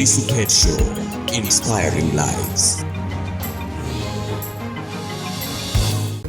The Supeet Show, inspiring lives.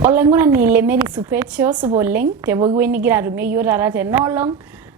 Oleng'urani le Mary Supeet Show suboleng te bogi weni gira atumie yiok taata tenolong.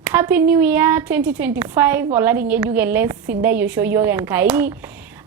Happy New Year 2025 olari ng'ejuk ele sidai oisho yiok Enkai.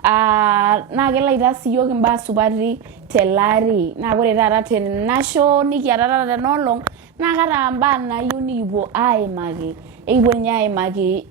Naa kelo aitaas yiok imbaa supati tele ari. Naa ore taata tenasho nikiata taata tenolong naa kaata imbaa naayieu nikipuo aimaki. Ekipuo ninye aimaki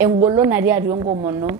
engolon natii atua enkomono.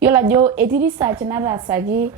Yiolo ajo etii research nataasaki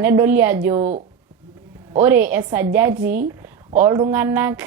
nedoli ajo ore esajati oltung'anak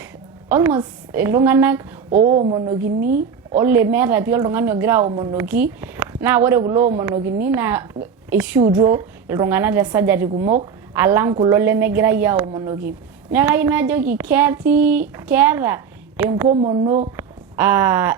almost iltung'anak oomonokini olemeeta pii oltung'ani ogira aomonoki naa ore kulo oomonokini naa ishiutuo iltung'anak tesajati kumok alang kulo lemegirai aomonoki. Neeku ayieu najoki keeta enkomono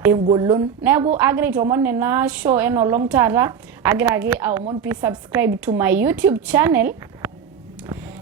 engolon. Neeku agira aitoomon ena show enolong taata agira ake aomon pee subscribe to my YouTube channel.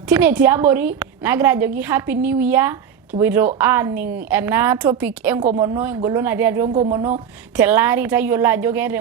Tine tiabori nagira ajoki Happy New Year kipoito aaning ena topic enkomono engolon natii atua enkomono telaari tayiolo ajo keeta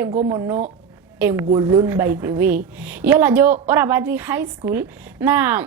enkomono engolon by the way. Yiolo ajo ore apa atii high school naa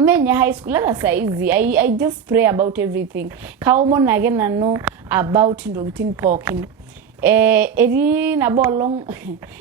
menye high school hata saizi I just pray about everything. Kaomon ake nanu about ntokitin pookin. Etii nabo olong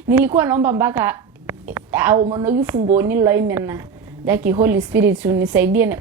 nilikuwa naomba mpaka aomonoki fungoni loimina. Daki Holy Spirit unisaidie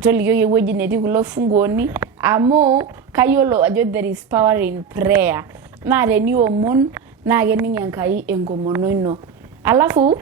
tolikioki ewueji netii kulo fungoni amu kayiolo ajo there is power in prayer. Naa teniomon naa kening Enkai enkomono ino. Alafu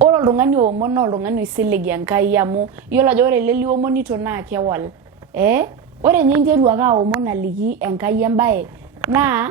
ore oltung'ani oomon naa oltung'ani oisiligi Enkai amu yiolo ajo ore ele liomonito naa kewal. Ore nye interu ake aomon aliki Enkai embaye naa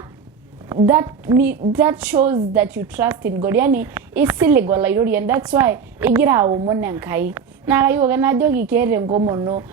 that shows that you trust in God. Yani isilig olairori and that's why igira aomon Enkai. Naa kayieu ake najoki keeta enkomono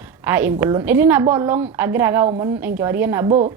engolon. Etii nabo olong agira ake aomon enkewarie nabo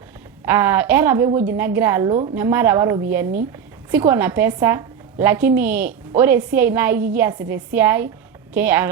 eeta apa ewueji nagira alo nemaata apa ropiyiani sikuwa na pesa lakini ore esiai naa kikiasita esiai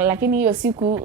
lakini hiyo siku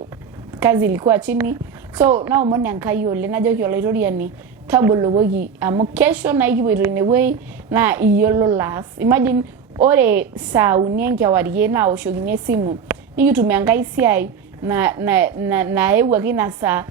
kazi ilikuwa chini so naomon Enkai oleng najoki olaitoriani tabolokoki amu kesho na ikipoito inewueji na iyiolo laas. Imagine ore saa uni enkewarie na oshokini esimu nikitum Enkai siai na ewuaki ina saa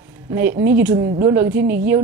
nikitum duo ntokitin nikiyieu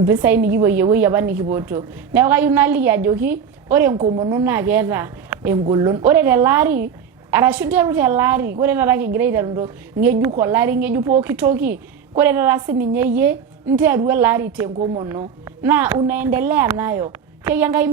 mpisai nikipoyie ewueji apa nikipoto. Neeku kayieu naliki ajoki ore enkomono naa keeta engolon. Ore telaari arashu teru telaari ore taata kigira aiteru ng'ejuk olari ng'ejuk pooki toki ore taata sininye yie nteru elaari tenkomono na unaendelea nayo. Tiaki Enkai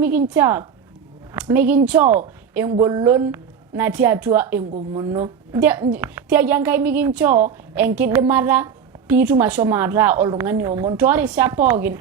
mikincho engolon natii atua enkomono. Tiaki Enkai mikincho enkidimata piitum ashomo ataa oltung'ani omon toorishat pookin.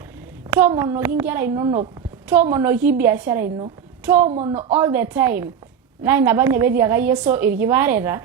Toomonoki nkera inonok, toomonoki biashara ino, toomono all the time. Na ina apa nye peetiaka Yesu irkipaareta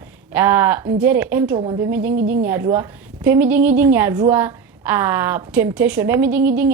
njere entoomon pemijing'ijing'i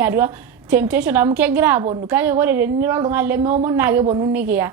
atua temptation amu kegira aponu kake ore teniro oltung'ani lemeomon naa keponu nikiya.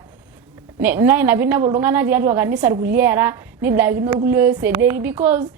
Na ina pinepu iltung'anak tiatua kanisa irkulie era nidakino irkulie sederi because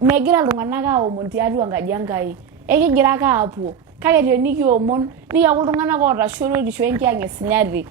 megira iltung'anak aomon tiatua enkaji Enkai. Ekigira ake apuo kake tenikiomon nikiaku iltung'anak oota shoruetisho enkiyang'esinyati.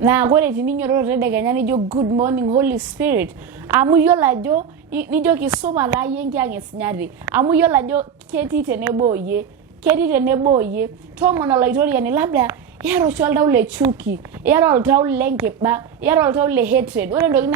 Na ore teninyotoro tedekenya nijo good morning Holy Spirit amu yiolo ajo nijo kisupa taa yie enkiyang'esinyati amu yiolo ajo ketii tenebo yie. Toomon olaitoriani labda iyata oshi oltau le chuki, iyata oltau lenkiba, iyata oltau le hatred. Ore ntokitin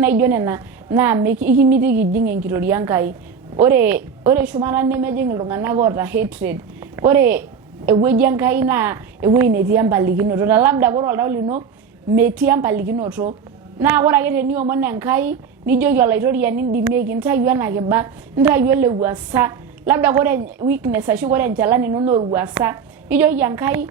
naijo nena naa ikimitiki ijing enkitoria Enkai. Ore shumata nemejing iltung'anak oota hatred. Ore ewueji Enkai naa ewueji netii empalikinoto. Labda ore oltau lino metii empalikinoto. Naa ore ake teniomon Enkai nijoki olaitoriani ndimieki ntayu ena kiba, ntayu ele wuasa. Labda ore weakness ashu ore enchalan ino naa orwuasa. Nijoki Enkai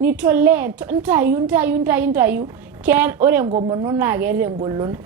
nitolee ntayu. Ore enkomono naa keeta engolon.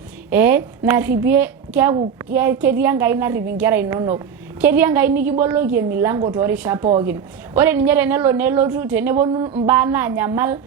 Narripie keeku ketii Enkai narrip inkera inonok. Ketii Enkai nikiboloki emilango toorishat pookin. Ore ninye nelotu teneponu mbaa naanyamal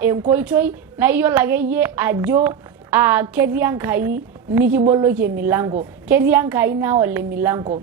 enkoitoi na iyiolo ake yie ajo ketii Enkai nikiboloki emilango. Ketii Enkai naol emilango.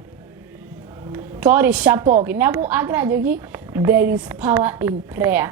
tori shapoki neeku agira ajoki there is power in prayer.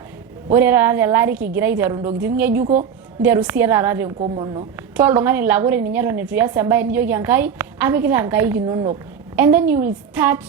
Ore taata telari kigira aiteru ntokitin ng'ejuko nteru sie taata tenkomono toltung'ani laa ore ninye eton eitu ias embaye nijoki Enkai apikita nkaik inonok, and then you will start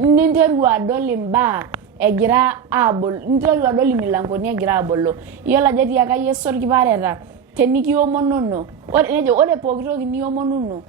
ninteru adol imbaa egira abol, ninteru adol imilangoni egira abolo. Iyiolo ajo etiaka Yesu orkipareta tenikiomonono ore pooki toki niomonuno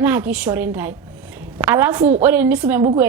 naa kishori ntae. Alafu ore nisum embuku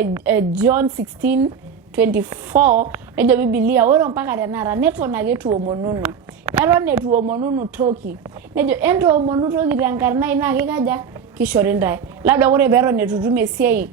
John 16:24 nejo Biblia ore mpaka tenakata neton ake tuomonuno, eton eitu omonuno toki, nejo entoomonu toki tenkarna ai naa kikaja kishori ntae. Labda ore peeton eitu itum esiai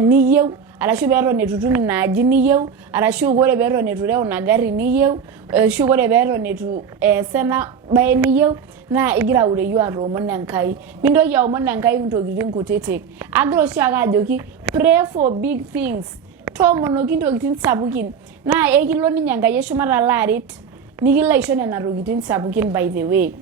niyieu arashu peeton eitu itum inaaji niyieu arashu ore peeton eitu ireu ina gari niyieu arashu ore peeton eitu ees ena baye niyieu naa igira aureyu atoomon Enkai. Mintoki aomon Enkai ntokitin kutitik. Agira oshi ake ajoki pray for big things. Toomonoki ntokitin sapukin naa ekilo ninye Enkai eshumata alo aret nikilo aisho nena tokitin sapukin. By the way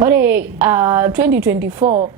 ore 2024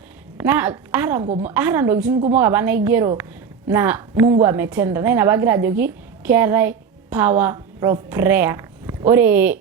na ara ntokitin kumok apa naigero na Mungu ametenda na ina bagira ajoki keetai power of prayer. Ore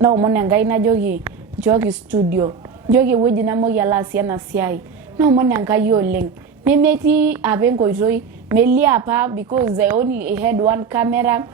naomon Enkai najoki njoki studio, njoki ewueji namoki alo aasie ena siai, naomon Enkai oleng nemetii apa enkoitoi melia apa because I only had one camera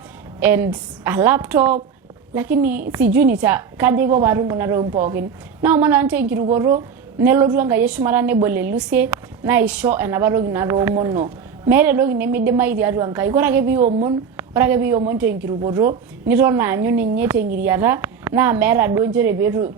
and a laptop, lakini sijui kaja iko paatum kuna tokitin pookin. Naomon nanu tenkirukoto nelotu Enkai eshumata nebol elusie naisho enapa toki natoomono. Meeta entoki nemidimayu tiatua Enkai. Ore ake piiomon tenkirukoto niton aanyu ninye tengiriata naa meeta duo nchere peetu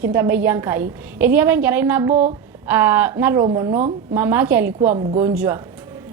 kintabaiki Enkai. Etii apa enkerai nabo natoomono, mamake alikuwa mgonjwa.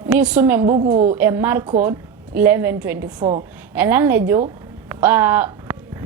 Nisum embuku Marko 11:24 ena nejo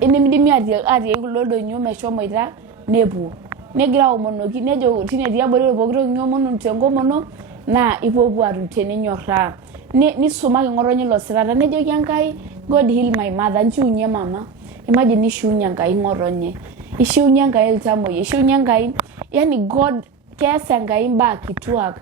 inimidimi atiaki kulo donyo meshomoita nepuo negira aomonoki nejo tine tiabori ore pooki toki niomonu tenkomono naa ipuopuo atum teninyorraa. Nisumaki ng'otonye ilo sirata nejoki Enkai God heal my mother, nchiunye mama. Imagine ishiunye Enkai ng'otonye, ishiunye Enkai iltamoyia, ishiunye Enkai, yani God kees Enkai mbaa kituak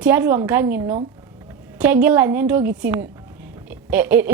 tiatua nkang' ino. Kegila nye ntokitin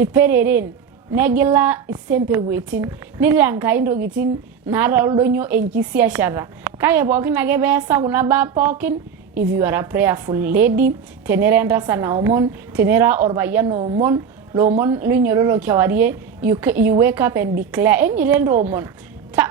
ipereren negila isempewuetin nitaa Enkai ntokitin naata oldonyo enkisiashata. Kake pookin ake peesa kuna baa pookin, if you are a prayerful lady, tenira entasat naomon, tenira orpayian oomon, loomon linyororo kewarie, you wake up and declare enyite ntoomon.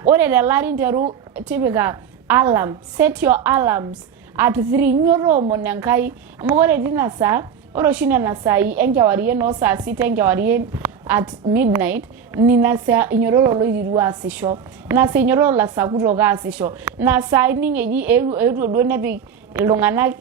Ore telari nteru tipika alarm, set your alarms at 3 nyoto omon Enkai. Amu ore tina saa, ore oshi nena saai enkewarie noo saa 6 enkewarie at midnight nina saa inyororo loitiru aasisho, na saa inyororo la saa kutok aasisho, na saa ining eji eetuo duo nepik iltung'anak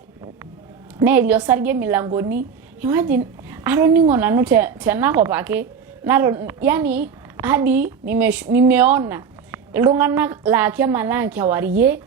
neelie osarge milangoni. Imagine atoning'o nanu tenakop ake yani hadi nimeona iltung'anak laa kemanaa nkewarie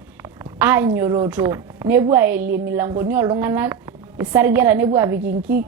anyoroto nepuo aelie milangoni oltung'anak isargeta nepuo apik inkik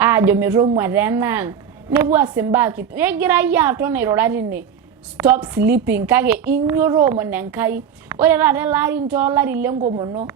aajo metong'uata enang nepuo asimbaki negira yie aton airura tine. Stop sleeping kake inyoto omon Enkai. Ore taata elari ntolari lenkomono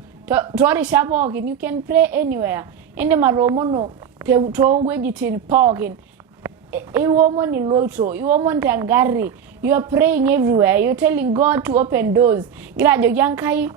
toorishat pookin you can pray anywhere. Indim atoomono toowuejitin pookin. Iwomon iloito, iwomon tengarri, you are praying everywhere, you are telling God to open doors. Gira ajoki Enkai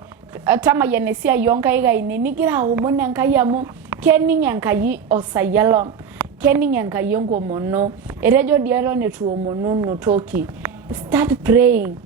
tamayian esiai onkaik ainei, nigira aomon Enkai amu kening Enkai osayialong, kening Enkai enkomono. Etejo dii eton eitu omonuno toki. Start praying.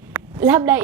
Labda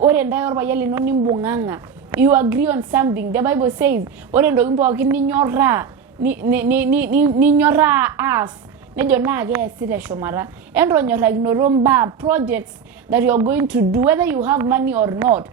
ore ntae orpayian lino nimbung'ang'a, you agree on something. The Bible says ore ntokitin pookin ninyorraa aas nejo naa keesi teshumata. Entonyorrakinoto mbaa projects that you are going to do whether you have money or not.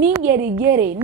Ningerigere,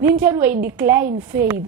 ninteru I declare in faith.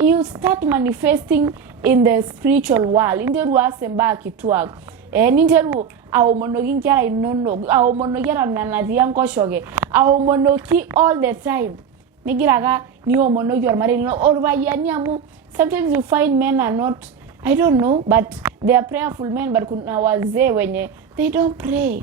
You start manifesting in the spiritual world. Ninteru aas mbaa kituak. Ninteru aomonoki nkera inonok, aomonoki nena natii enkoshoke, aomonoki all the time. Nigira aka niomonoki ormarei lino orpayiani amu sometimes you find men are not, I don't know, but they are prayerful men, but kuna wazee wenye they don't pray.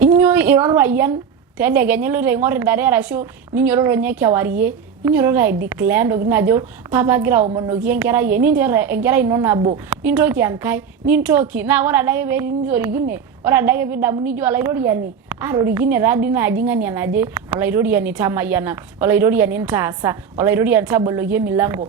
Inyo irorpayian tedekenya loito aing'or intare arashu ninyororo nye kewarie ninyorota ai-declare ntokitin ajo papa gira aomonoki enkerai ninterre enkerai ino nabo nintoki enkai nintoki naa ore adake pee nitorikine ore adake pidamu nijo olaitoriani atorikine taadii naaji ng'ania naje olaitoriani tamayiana olaitoriani ntaasa olaitoriani taboloki emilango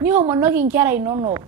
niomonoki nkera inonok.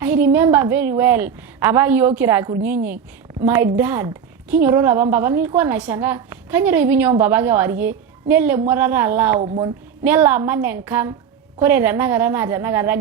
I remember very well apa yiok kira kunyinyik my dad kinyorota apa mpapa nilikuwa nashangaa kanyoro ipinyo mpapa kewarie nelemu atata ala aomon nelo aman enkang kore tenakata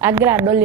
agira adol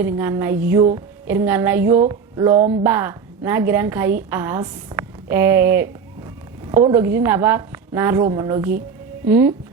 irng'anayio loombaa naagira Enkai aas ontokitin apa naatoomonoki.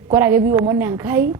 Kore ake piomon Enkai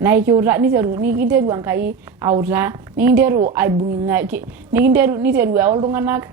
naa ikiutaa nikinteru Enkai autaa nikinteru aibung'aki niteru ayau iltung'anak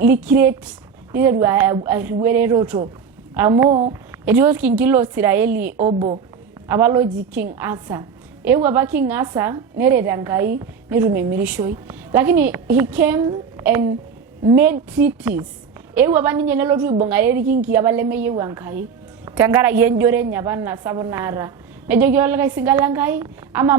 likiret niteru arriu eretoto amu etii orkingi loo-Israeli obo apa loji King Asa. Eewuo apa King Asa neret Enkai netum emirishoi lakini he came and made treaties. Eewuo apa ninye nelotu aibung'are irkingi apa lemeyieu Enkai tenkaraki enjore enye apa sapuk naata. Nejoki olikae sigala Enkai ama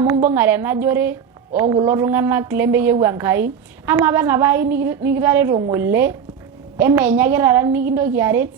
mumbung'are ena jore okulo tung'anak lemeyieu Enkai ama apa enapai nikitareto ng'ole emeenye ake taata nikintoki aret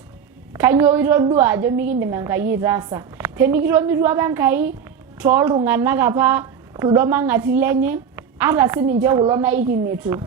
kanyoo itodua ajo mikindim Enkai aitaasa tenikitomitu apa Enkai tooltung'anak apa kuldo mang'ati lenye ata sininche kulo naikimitu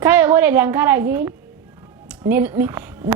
kake ore tenkaraki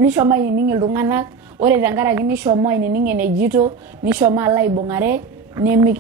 nishomo ainining iltung'anak ore tenkaraki nishomo ainining enejito nishomo alo aibung'are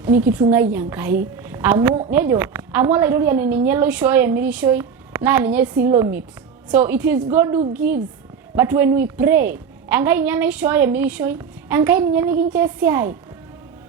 nikitung'ayie Enkai amu olaitoriani ninye loishooyo emirishoi naa ninye sii lomit. So it is God who gives but when we pray Enkai ninye naishooyo emirishoi Enkai ninye nikincho esiai.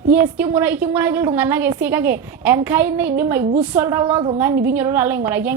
Yes, king'uraki iltung'anak esiai kake Enkai naidim aigusa oltau loltung'ani piinyototo alo aing'uraki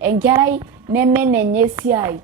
enkerai neme nenye esiai.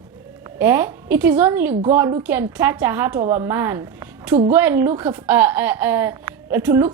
It is only God who can touch a heart of a man to go and look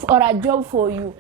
for a job for you.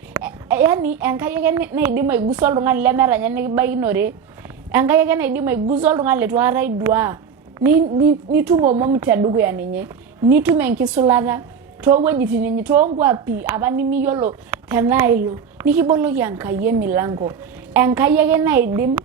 Yani Enkai ake naidim aigusa oltung'ani lemeeta nye nikibaikinore. Enkai ake naidim aigusa oltung'ani letu aikata idua nitum omom tedukuya ninye nitum enkisulata toowuejitin ninyi toonkuapi apa nimiyiolo tenailo nikiboloki Enkai emilango. Enkai ake naidim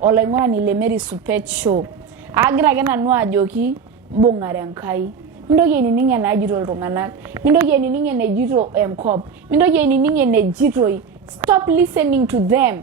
olaing'urani le Mary Supeet show agira ake nanu ajoki mbung'are Enkai. Mintoki ainining enajito iltung'anak mintoki ainining enejito enkop mintoki ainining enejitoi stop listening to them.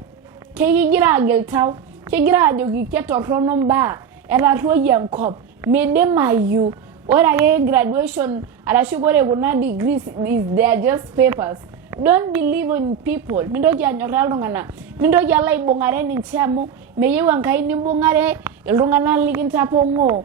Kekigira agil tau kegira ajoki ketorrono mbaa etarruoyie enkop midimayu. Ore ake graduation arashu ore kuna degrees they are just papers. Don't believe in people. Mintoki anyorraa iltung'anak mintoki alo aibung'are ninche amu meyieu Enkai nimbung'are iltung'anak likintapong'oo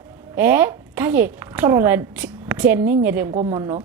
kake torora teninye tenkomono.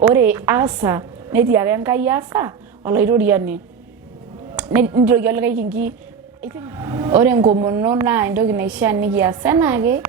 Ore Asa netii ake Enkai Asa olaitoriani nitoki olikae kingi. Ore enkomono naa entoki naishaa nikias enaake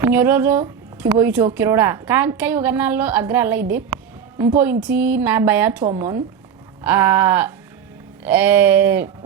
kinyototo kipoito kirura kayieu ake nalo agira alo aidip mpointi naabaya 10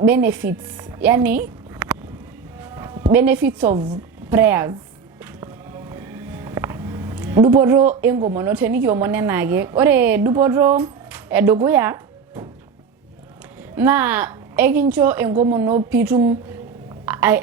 benefits yani benefits of prayers. Dupoto enkomono tenikiomon enaake. Ore dupoto edukuya naa ekincho enkomono piitum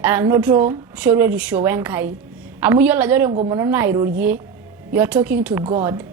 anoto shoruetisho Enkai amu yiolo ajo ore enkomono naa airorie you are talking to God.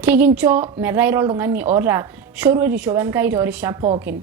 Kikincho metaa ira oltung'ani oota shoruetisho Enkai toorishat pookin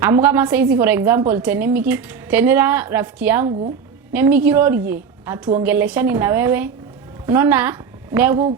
amu kama saizi for example tenira rafiki yangu nemikirorie atuongeleshani na wewe unaona neeku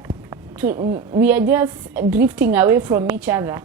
we are just drifting away from each other.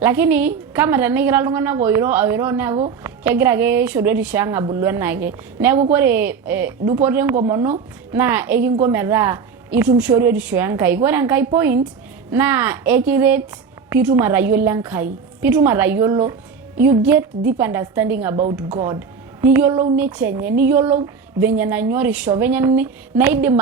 Lakini kama tenekira iltung'anak oiro neeku kegira ake shoruetisho ang' abulu enaake. Neeku ore dupoto enkomono naa ekinko metaa itum shoruetisho Enkai. Ore enkai point naa ekiret piitum atayiolo Enkai. Piitum atayiolo you get deep understanding about God. Niyiolou nature enye, niyiolou venye nanyorisho, venye naidim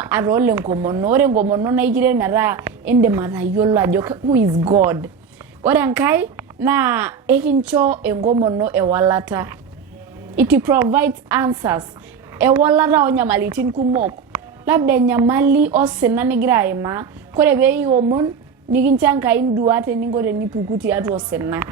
atoola enkomono. Ore enkomono naa ikiret metaa indim atayiolo ajo who is God. Ore Enkai naa ekincho enkomono ewalata. It provides answers. Ewalata onyamalitin kumok. Labda enyamali osina nigira aimaa. Kore pee iomon nikincho Enkai induat eninko tenipuku tiatua osina.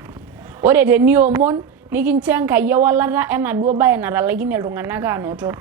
Ore teniomon nikincho Enkai ewalata enaduo baye natalaikine iltung'anak aanoto.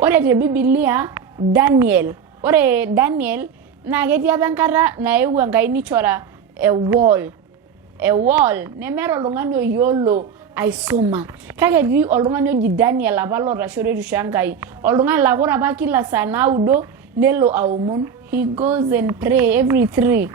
Ore te Biblia Daniel, ore Daniel naa ketii apa enkata naewuo Enkai nichora a wall nemeeta oltung'ani oyiolo aisoma. Kake etii oltung'ani oji Daniel apa lotashore tusho Enkai. Oltung'ani laa ore apa kila saa 9 nelo aomon. He goes and pray every 3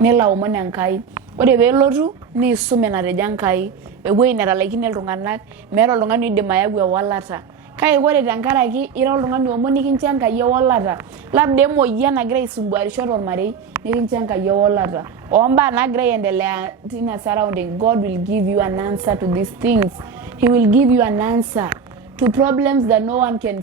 nelo aomon Enkai. Ore peelotu niisum enatejo Enkai. Ewuei netalaikine iltung'anak, meeta oltung'ani oidim ayau ewalata. Kake ore tenkaraki ira oltung'ani omon nikincho Enkai ewalata. Labda emoyian nagira aisumbuarisho tormarei nikincho Enkai ewalata. Ombaa nagira aendelea tina surrounding, God will give you an answer to these things. He will give you an answer to problems that no one can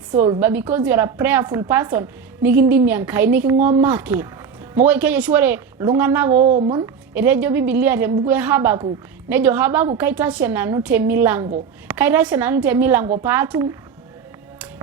solve. But because you are a prayerful person, nikindimie Enkai niking'omaki. Mokoi kejo ore iltung'anak oomon, etejo Biblia tembuku Habakuk, nejo Habakuk kaitashe nanu temilango. Kaitashe nanu temilango paatum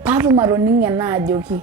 atoning' enaajoki.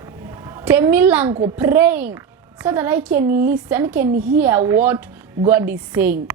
Temilango praying so that I can listen, can hear what God is saying.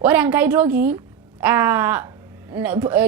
Ore enkai toki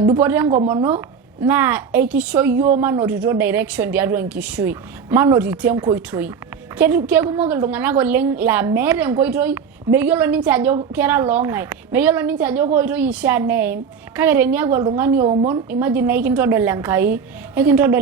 dupoto enkomono naa ekisho yiok manotito direction tiatua enkishui, manotito enkoitoi. Kekumok iltung'anak oleng' laa meeta enkoitoi, meyiolo ninche ajo kera loong'ai, meyiolo ninche ajo koitoi ishaa neim. Kake teniaku oltung'ani oomon, imagine ekintodol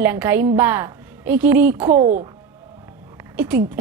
Enkai mbaa, ekirikoo.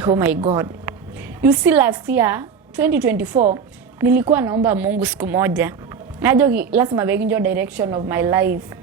Oh my God. You see last year 2024 nilikuwa naomba Mungu siku moja. Najoki lazima pekincho direction of my life.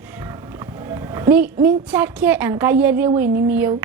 Minchake Enkai ewuei nimiyieu.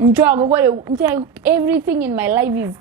Nchoo everything in my life is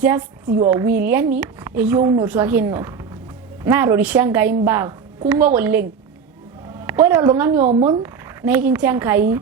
just your will. Yani eyieunoto ake ino. Naarorisha Enkai mbaa kumok oleng'. Ore oltung'ani omon naa ekincho Enkai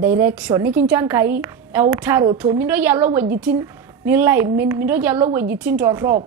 direction, nikincho Enkai eutaroto. Mintoki alo wuejitin nilo aimin, mintoki alo wuejitin torrok,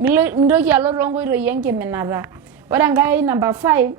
mintoki alo toonkoitoi enkiminata. Ore Enkai number 5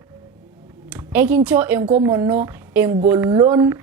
ekincho enkomono engolon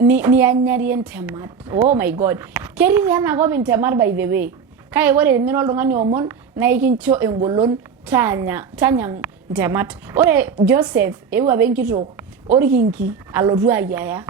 nianyarie entemat. Oh my God. Ketii enakop intemat by the way. Kake ore tenira oltung'ani omon naa ekincho engolon tanya ntemat. Ore Joseph eewuo apa enkitok orkingi alotu ayiaya.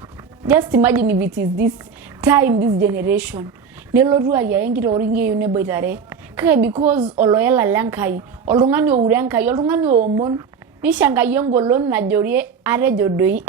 Just imagine if it is this time, this generation. Nelotu ayiaya enkitok orkingi eyieu neboitare. Kake because oloela lenkai, oltung'ani oure Enkai, oltung'ani omon, nisho Enkai engolon najorie atejo doi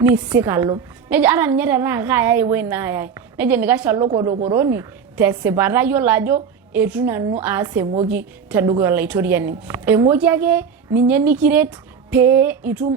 nisik alo. Nejo ata ninye tenaa kaaya ewuei naayai. Nejo nikash alo korokoroni tesipata yiolo ajo etu nanu aas eng'oki tedukuya olaitoriani. Eng'oki ake ninye nikiret pee itum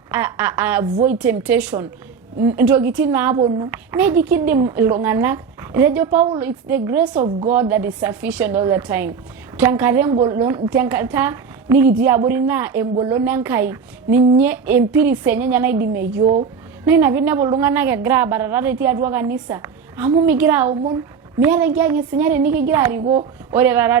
avoid temptation. Ntokitin naaponu. Neji kidim iltung'anak. Etejo Paulo, it's the grace of God that is sufficient all the time. Tenkata nikitii abori naa engolon Enkai. Ninye empiris enye naidimie yiok. Na ina piinepu iltung'anak egira abatata etii atua kanisa. Amu migira aomon, miata enkiyang'isinyare nikigira arikoo. Ore taata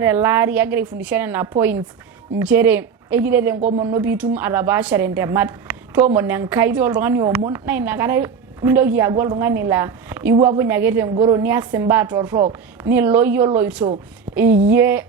telaari agira aifundisha nena points njere ekiret enkomono piitum atapaashare ntemat. Toomon Enkai too oltung'ani omon naa inakata mintoki aaku oltung'ani laa iwuapunye ake tengoro nias imbaa torrok, nilo yioloito iyie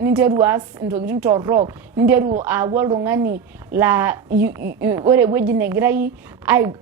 ninteru aas intokitin torrok, ninteru aaku oltung'ani laa ore ewueji negirai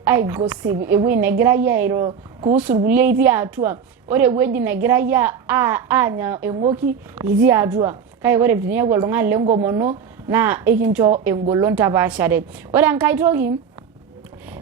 aigosip, ewueji negirai airo kuhusu irkulie itii atua, ore ewueji negirai aanya eng'oki itii atua. Kake ore teniaku oltung'ani lenkomono naa ekincho engolon tapaashare. Ore enkai toki,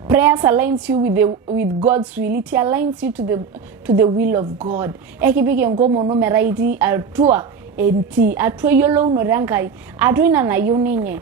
prayers aligns you with God's will. It aligns you to the will of God. Ekipik enkomono metaa itii atua eyiolounoto Enkai, atua ina nayieu ninye.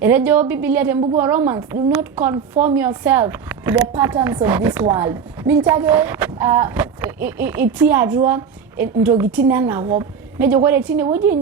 Etejo Biblia tembuku o Romans, do not conform yourself to the patterns of this world. Mincho ake itii atua ntokitin enakop. Nejo ore tine wueji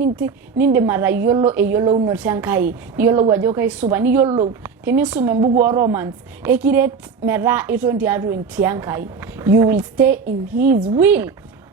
nindim atayiolo eyiolounoto Enkai, niyiolou ajo kaisupa, niyiolou tenisum embuku o Romans, ekiret metaa iton tiatua entii Enkai. You will stay in his will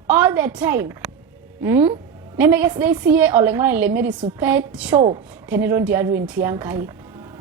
all the time. Nemekesidai siye oloing'oni le Mary Supeet show teniton tiatua entii Enkai.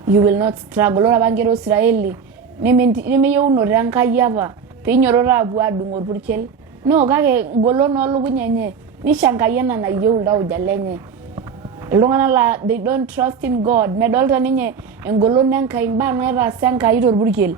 You will not struggle. Ore apa nkera Israeli nemeyieunoto Enkai apa peinyoroto apuo adung' orpurkel. No, kake golon oolukuny enye nishankai ena nayieu iltauja lenye. Iltung'anak la they don't trust in God. Medolta ninye engolon enkai, mbaa nataasa Enkai torpurkel.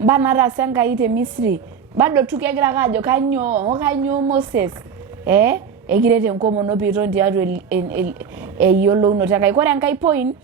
Mbaa nataasa Enkai te Misri. Bado tu kegira ake ajo kanyo Moses. Ekiret enkomono piiton tiatua eyiolounoto Enkai. Kore enkai point,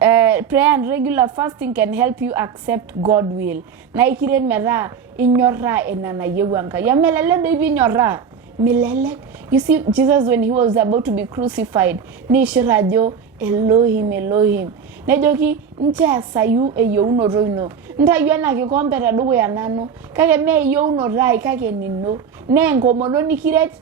prayer and regular fasting can help you accept God will. Na ikiret metaa inyorraa ena nayieu Enkai. Ya melelek doi pinyorraa. Milelek. You see, Jesus, when he was about to be crucified, nishira ajo Elohim. Nejoki ncheesayu eyieunoto ino. Ntayu ena kikombe tedukuya nanu. Kake mee eyieunoto ai kake nino. Nee enkomono nikiret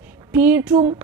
piitum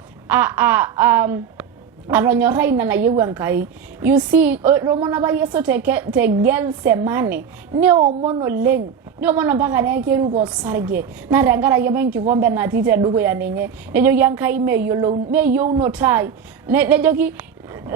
atonyorrai ina nayieu Enkai. You see, Romana apa Yesu te Getsemane neomon oleng. Neomon mpaka neekeruko osarge. Na tenkaraki apa enkikombe natii tedukuya ninye. Nejoki Enkai meyieunoto ai. Nejoki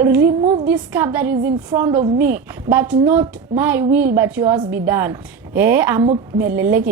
remove this cup that is in front of me, but not my will but yours be done. Amu melelek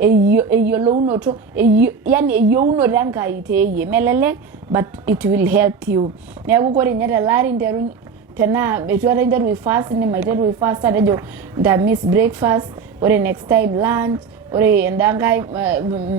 eyiolounoto, yani eyieunoto Enkai teyie. Melelek, but it will help you. Neeku kore nye telari nteru tenaa betuata interu fast maiteru fast atejo nda miss breakfast, ore next time lunch, ore endankai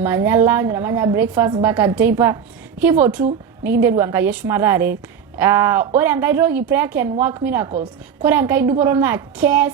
manya lunch na manya breakfast mpaka teipa. Hivyo tu nikinteru Enkai eshumata are. Ore enkai toki, prayer can work miracles. Kore enkai dupoto naa kees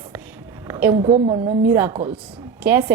enkomono miracles. Kees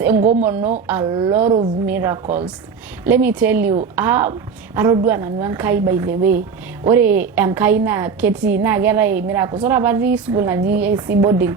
enkomono a lot of miracles. Let me tell you, atodua nanu Enkai by the way. Ore Enkai naa keetae miracles. Ore apa atii school naji AC boarding,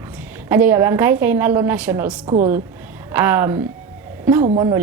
najoki apa Enkai kai nalo national school. Naomon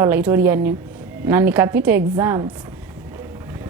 olaitoriani. Na nikapita exams.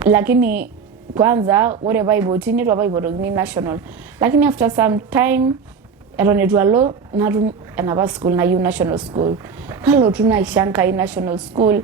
Lakini kwanza ore paipoti nitu apa ipotokini national. Lakini after some time eton etu alo natum enapa school nayieu national school. Nalotu naisho Enkai national school.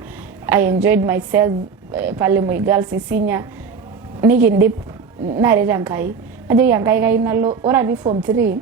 I enjoyed myself pale Moi Girls Isinya. Nikindip naret Enkai. Najoki Enkai kai nalo, ore atii form 3,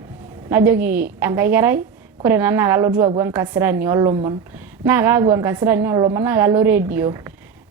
najoki Enkai kerai, kore naa kalotu aku enkasirani olomon. Naa kaaku enkasirani olomon, naa kalo radio.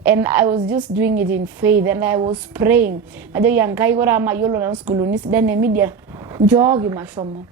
And I was just doing it in faith and I was praying. Najoki Enkai kore amayiolo nanu skuluni sidan e media, njooki mashomo.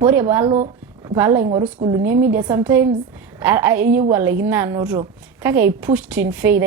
Ore paalo aing'oru skuluni e media, sometimes eyieu alaikino anoto. Kake I pushed in faith,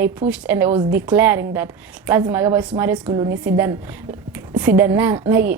and I was declaring that lazima ake paisumare skuluni sidan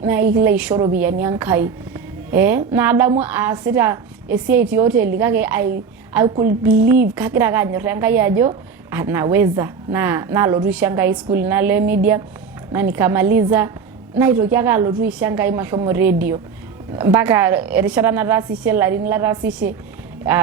naikilo aisho ropiyiani Enkai. Naadamu aasita esiai te hoteli, kake I could believe, kagira ake anyorra Enkai ajo anaweza nalotu aisho Enkai school nalo e media, na nikamaliza naitoki ake alotu aisho Enkai mashomo radio. Mpaka erishata nataasishe, larin lataasishe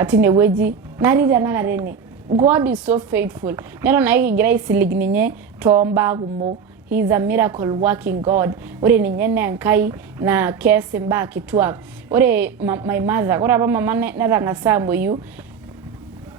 tinewueji natii tenakata ene. God is so faithful. Neton ake kigira aisilig ninye tombaa kumok. He is a miracle working God. Ore ninye naa Enkai na kees imbaa kituak. Ore my mother, ore apa mama netang'asa amoyu,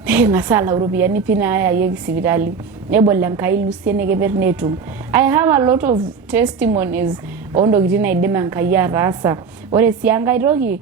ng'asa alau ropiyiani pii naayayieki sipitali. Nebol Enkai lusie nekeper netum. I have a lot of testimonies ontokitin naidim Enkai ataasa. Ore sii enkai toki,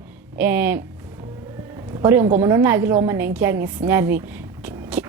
ore enkomono naa kitooman enkiang' esinyati.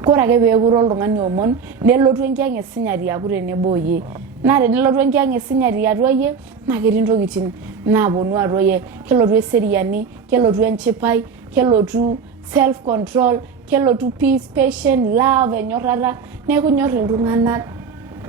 Kore ake peekuro oltung'ani omon, nelotu enkiang' esinyati aku tenebo oyie. Naa tenelotu enkiang' esinyati atua yie, naa ketii ntokitin naaponu atua yie. Kelotu eseriani, kelotu enchipai, kelotu self control, kelotu peace, patience, love, enyorrata. Neeku nyorr iltung'anak.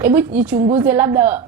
Ebu jichunguze labda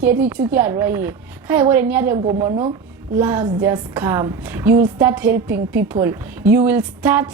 ketii chuki atua yie. Kake ore niata enkomono, love just come. You will start helping people. You will start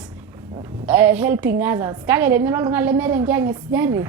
helping others. Kake tenilo oltung'ani lemeeta enkiang' esinyati,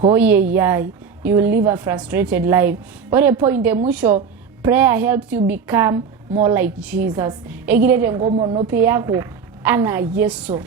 hoyeyai, you will live a frustrated life. Ore point mwisho, prayer helps you become more like Jesus. Ekiret enkomono piyaku ana Yesu.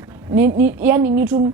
Yani nitum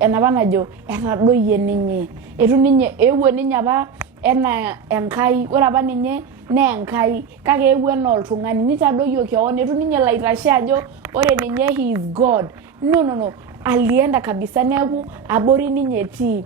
enapa najo etadoyie ninye. Etu ninye eewuo ninye apa ena Enkai. Ore apa ninye nee Enkai, kake eewuo enaa oltung'ani. Nitadoyio keon, etu ninye laitashe ajo ore ninye he is God. No. Alienda kabisa, neeku abori ninye etii.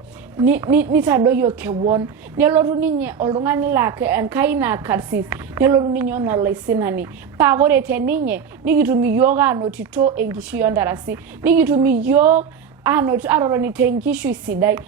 Nitadoyio kewon. Nelotu ninye oltung'ani laa Enkai naa karsis. Nelotu ninye ono laisinani. Paa ore teninye, nikitum iyiok anotito enkishui ontarasi. Nikitum iyiok aroroni tenkishu isidai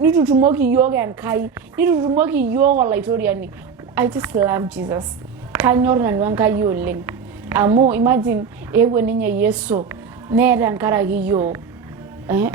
nitutumoki yoga Enkai nitutumoki yoga olaitoriani. I just love Jesus. Kanyor nanu Enkai oleng. Amu imagine ewe ninye Yesu neeta nkaraki yo.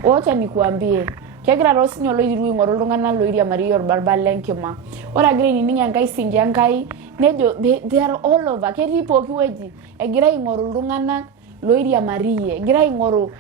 Wacha nikuambie kegira rosinyo loiru ing'oru iltung'anak loiriamari orbarbar lenkima. Ore agira inining Enkai singi Enkai nejo they are all over. Ketii pooki wueji egira ing'oru iltung'anak loiriamarie, egira ing'oru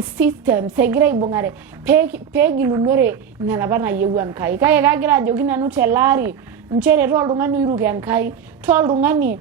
systems, egira ibung'are peegilunore nena apa nayieu Enkai. Kake kagira ajoki nanu telari nchere toltung'ani oiruk Enkai, toltung'ani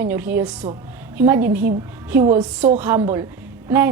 onyor Yesu. Imagine he was so humble. Na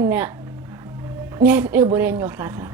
nebore nyorrata,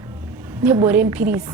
nebore empiris,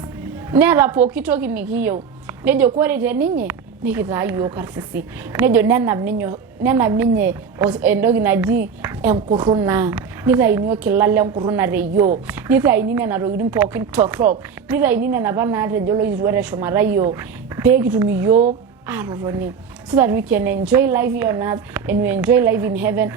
neeta pooki toki nikiyieu. Nejo kore teninye nikitaa yiok karsisi. Nejo nenap ninye entoki naji enkurruna. Nitayuni kilala enkurruna teyiok. Nitayuni nena tokitin pookin torrok. Nitayuni nena apa naatejo loitirua teshumata yiok. Peekitum yiok atotoni. So that we can enjoy life here on earth and we enjoy life in heaven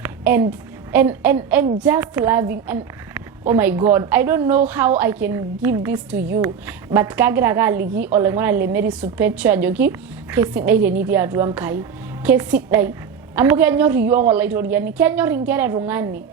and just loving and oh my God, I don't know how I can give this to you, but kagira kaliki oleng'ona le Mary Supeet ajoki kesidai tenitii atua Enkai, kesidai amu kenyor iyiok olaitoriani, kenyor inkera etung'ani.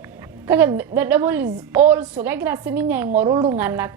Kake the devil is also kegira sininye aing'oru iltung'anak.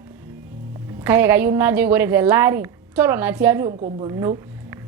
Kake kayieu najo ore telari totona tiatua enkomono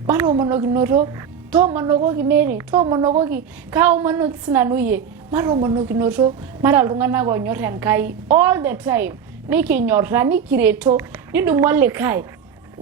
matoomonokinoto, toomonokoki Mary, toomonokoki kaomonoki sinanu yie. Matomonokinoto mara iltung'anak onyor Enkai all the time. Nikinyorra, nikireto, nidumu olikae.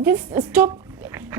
Just stop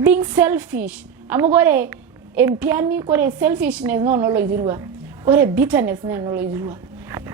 being selfish. Amu kore empiani, kore selfishness noloitirua. Ore bitterness noloitirua.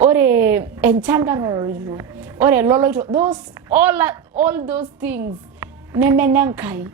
Ore enchanta noloitirua. Ore loloito, all those things nemene Enkai.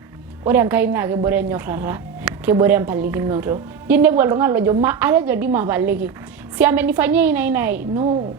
Ore Enkai naa kebore enyorrata, kebore empalikinoto. Yinepu oltung'ani lojo atejo di mapaliki. Si amenifanyia ina no.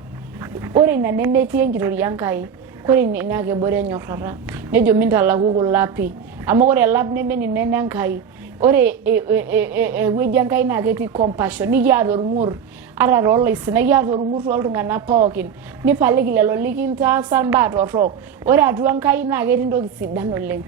Ore ina nemetii enkitoria Enkai. Kore ina kebore enyorrata. Nejo mintalaku kulapi. Amu ore lap nemenine Enkai. Ore ewueji Enkai naa ketii compassion. Nikiata orng'ur. Ata toolaisina nikiata orng'ur tooltung'anak pookin. Nipaliki lelo likintaasa mbaa torrok. Ore atua Enkai naa ketii ntoki sidan oleng.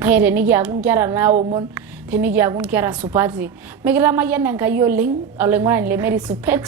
Kake tenikiaku nkera naomon, tenikiaku nkera supati. Mikitamayian Enkai oleng, oloing'oni le Mary Supeet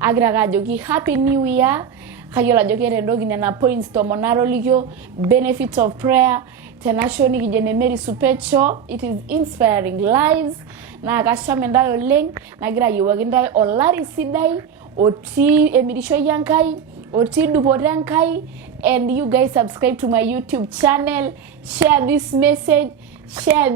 agira ake ajoki happy new year. Kayiolo ajo keeta entoki nena points tomon atolikio, benefits of prayer, tenasho nikijo ne Mary Supeet Show, it is inspiring lives. Naa kasham endae oleng, nagira ayiewaki ntae olari sidai, otii emirishoi Enkai, otii dupoto Enkai, and you guys subscribe to my YouTube channel, share this message, share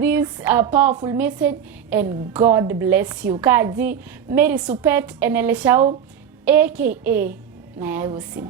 this powerful message, and God bless you. Kaji Mary Supeet eneleshao aka Nayawusim.